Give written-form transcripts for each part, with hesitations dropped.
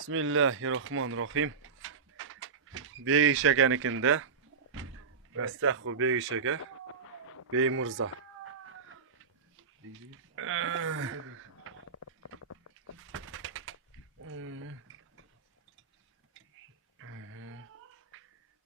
Bismillahirrahmanirrahim. Begish akanikida. Rastaxu Begish aka. Beymurza.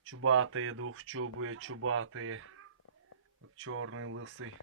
Чубатые, двухчубые, чубатые. Вот черный, лысый.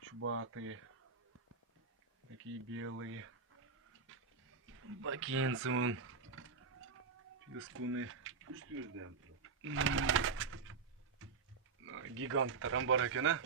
Чубатые. Такие белые. Бакинцы вон. Пескуны. Гигант тарамбар екен, а?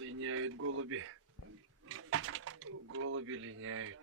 Линяют голуби. Голуби линяют.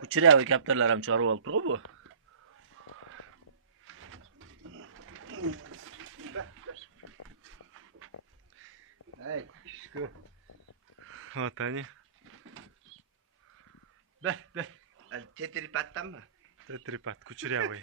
Kuchiryavi kaptarlar ham chorib olibdi-ku bu. Вот они. Да. Тетрипаттанмы? Тетрипат, кучерявый.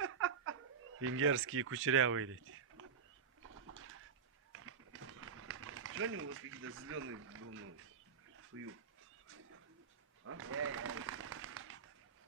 Венгерские кучерявые дети. Что они у вас какие-то зеленые, суют? А?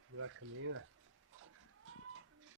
Два камина.